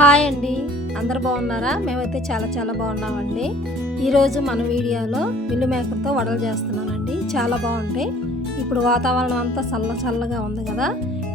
Hi అండి, అందరు బాగున్నారా? మేమైతే చాలా బాగున్నామండి. ఈరోజు మన వీడియోలో మిల్లు మేకర్తో వడలు చేస్తున్నానండి. చాలా బాగుంటాయి. ఇప్పుడు వాతావరణం అంతా చల్లగా ఉంది కదా,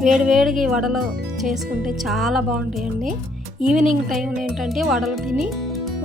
వేడివేడిగా వడలు చేసుకుంటే చాలా బాగుంటాయండి. ఈవినింగ్ టైంలో ఏంటంటే వడలు తిని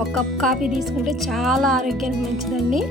ఒక కప్ కాఫీ తీసుకుంటే చాలా ఆరోగ్యానికి మంచిదండి.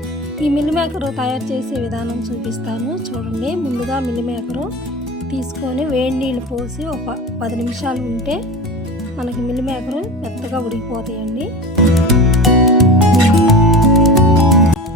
ఈ మిల్లు మేకర్ తయారు చేసే విధానం చూపిస్తాను చూడండి. ముందుగా మిల్లు మేకరు తీసుకొని వేడి నీళ్ళు పోసి ఒక 10 నిమిషాలు ఉంటే మనకి మిల్లు మేకరు మెత్తగా ఉడికిపోతాయండి.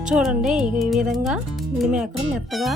చూడండి, ఈ విధంగా మిల్లు మేకరు మెత్తగా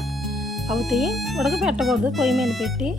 అవుతాయి. ఉడకపెట్టకూడదు, పొయ్యి మీద పెట్టి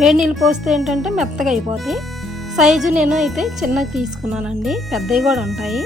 వేడి నీళ్ళు పోస్తే ఏంటంటే మెత్తగా అయిపోతాయి. సైజు నేను అయితే చిన్నది తీసుకున్నానండి, పెద్దవి కూడా ఉంటాయి.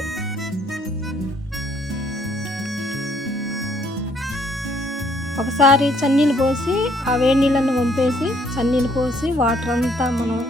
ఒకసారి చన్నీళ్ళు పోసి ఆ వేడి నీళ్ళని వంపేసి చన్నీళ్ళు పోసి వాటర్ అంతా మనం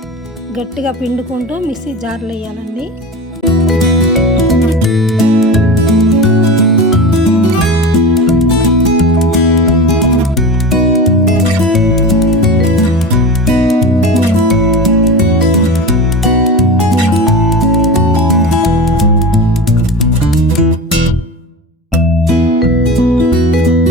గట్టిగా పిండుకుంటూ మిక్సీ జార్లో వేయాలండి.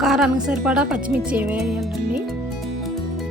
కారానికి సరిపడా పచ్చిమిర్చి వేయాలండి.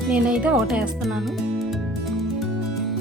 నేనైతే ఒకటే వేస్తున్నాను.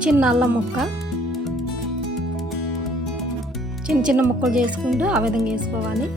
చిన్న అల్లం ముక్క చిన్న ముక్కలు చేసుకుంటూ ఆ విధంగా వేసుకోవాలి.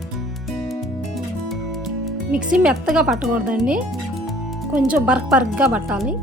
మిక్సీ మెత్తగా పట్టకూడదండి, కొంచెం బరకగా పట్టాలి.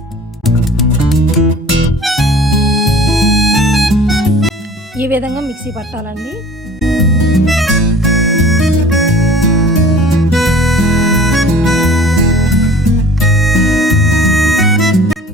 ఈ విధంగా మిక్సీ పట్టాలండి.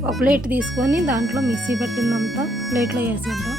ఒక ప్లేట్ తీసుకొని దాంట్లో మిక్సీ పట్టిందంతా ప్లేట్లో వేసేద్దాం.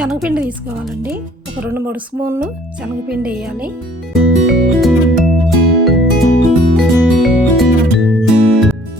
శనగపిండి తీసుకోవాలండి. ఒక 2-3 స్పూన్లు శనగపిండి వేయాలి.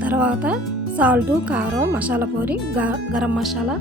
తర్వాత సాల్టు, కారం, మసాలా పొడి, గరం మసాలా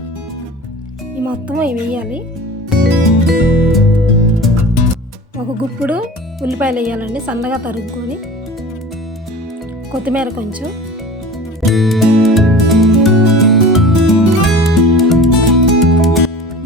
ఈ మొత్తం ఇవి వేయాలి. ఒక గుప్పుడు ఉల్లిపాయలు వేయాలండి, సన్నగా తరుగుకొని. కొత్తిమీర కొంచెం,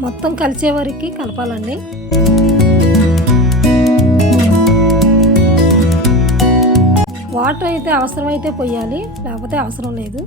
మొత్తం కలిసే వరకు కలపాలండి. వాటర్ అయితే అవసరమైతే పోయాలి, లేకపోతే అవసరం లేదు.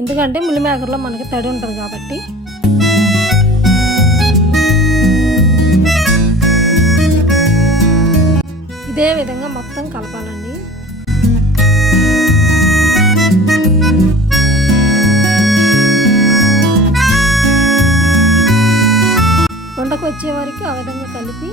ఎందుకంటే మిల్లు మేకర్లో మనకి తడి ఉంటుంది కాబట్టి. ఇదే విధంగా మొత్తం కలపాలండి. వంటకు వచ్చే వరకు ఆ విధంగా కలిపి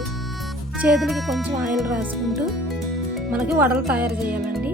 చేతులకి కొంచెం ఆయిల్ రాసుకుంటూ మనకి వడలు తయారు చేయాలండి.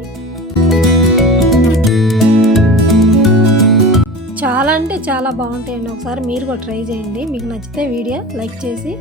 చాలా అంటే చాలా బాగుంటాయండి. ఒకసారి మీరు కూడా ట్రై చేయండి. మీకు నచ్చితే వీడియో లైక్ చేసి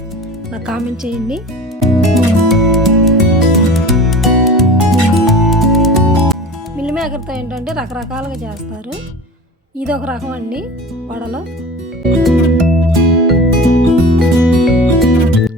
నాకు కామెంట్ చేయండి. మిల్లు మేకర్తో ఏంటంటే రకరకాలుగా చేస్తారు. ఇది ఒక రకం అండి వడలో.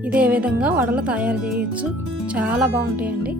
ఇదే విధంగా వడలు తయారు చేయొచ్చు, చాలా బాగుంటాయండి.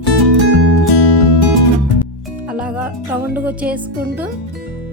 అలాగా రౌండ్గా చేసుకుంటూ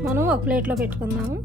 మనం ఒక ప్లేట్లో పెట్టుకుందాము.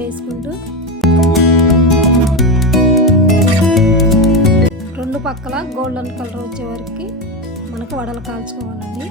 వేసుకుంటూ రెండు పక్కల గోల్డెన్ కలర్ వచ్చే వరకు మనకు వడలు కాల్చుకోవాలండి.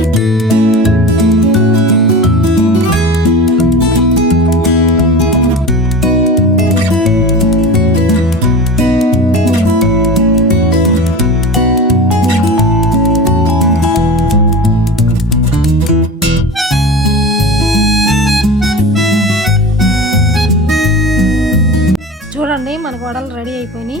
చూడండి మనకు వడలు రెడీ అయిపోయినాయి.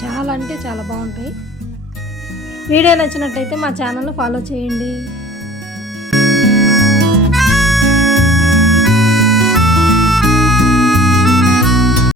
చాలా అంటే చాలా బాగుంటాయి. వీడియో నచ్చినట్టయితే మా ఛానల్ని ఫాలో చేయండి.